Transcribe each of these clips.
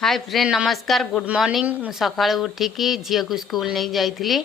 hi friend नमस्कार good morning मु सकाळ उठिकी झील को स्कूल नहीं जाइली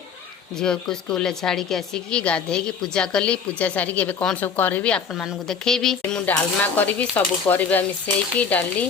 झील को स्कूल छाड़ी आसिकी गाधे पूजा कली पूजा सारिकी एबे कौन सब करी आपण मानू देखेबी मु डालमा करी सब परिबा मिसेकी डाली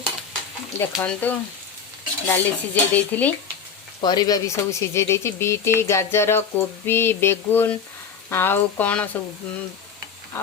देखंतु डाली सिझे देइथिली परिबा भी सब सिझे देइछि बीट गाजर कोबी बेगुन आउ कौन सब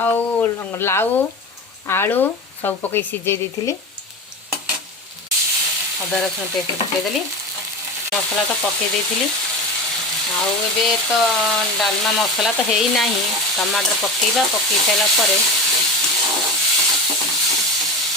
आउ लाउ आलू सब पकई सिझे देइथिली अदा रसुण पेस्ट पकईदेली मसला तो पकईदे आबे तो डालमा मसला तो है ही ना टमाटर पकईबा पकई सारा पर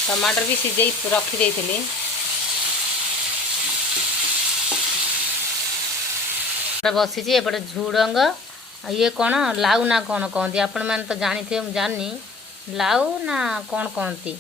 टमाटर भी सिझे रखीदे बसी एपटे झुड़ंग ये कौन लाउ ना कौन कहती आपण मैंने तो जानी थे जानी लाउ ना कौन कहती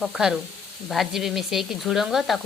कखारू भाजी भी मिसेकी झुड़ंग ताकू